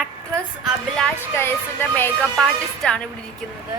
Actress Abhilash കയസിൻ്റെ makeup ആർട്ടിസ്റ്റാണ് ഇവിടെ ഇരിക്കുന്നത്.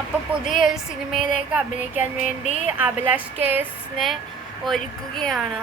അപ്പോൾ പുതിയൊരു സിനിമയിലേക്ക് അഭിനയിക്കാൻ വേണ്ടി അഭിലാഷ് കയസിനെ ഒരുക്കുകയാണ്.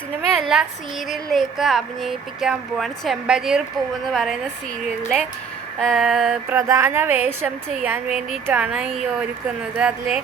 സിനിമയല്ല, സീരിയലിലേക്ക് അഭിനയിപ്പിക്കാൻ പോവാണ്. ചെമ്പനീർ പൂവ് എന്ന് പറയുന്ന സീരിയലിലെ പ്രധാന വേഷം ചെയ്യാൻ വേണ്ടിയിട്ടാണ് ഈ ഒരുക്കുന്നത്. അതിലെ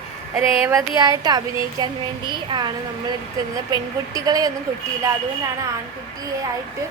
രേവതിയായിട്ട് അഭിനയിക്കാൻ വേണ്ടി ആണ് നമ്മൾ എടുക്കുന്നത്. പെൺകുട്ടികളെ ഒന്നും കിട്ടിയില്ല, അതുകൊണ്ടാണ് ആൺകുട്ടിയായിട്ട്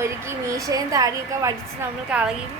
ഒരുക്കി മീശയും താടിയൊക്കെ വടിച്ച് നമ്മൾ കളയും.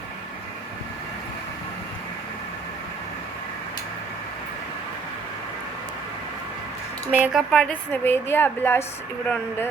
മേക്കപ്പ് ആർട്ടിസ്റ്റ് നിവേദ്യ അഭിലാഷ് ഇവിടെ ഉണ്ട്.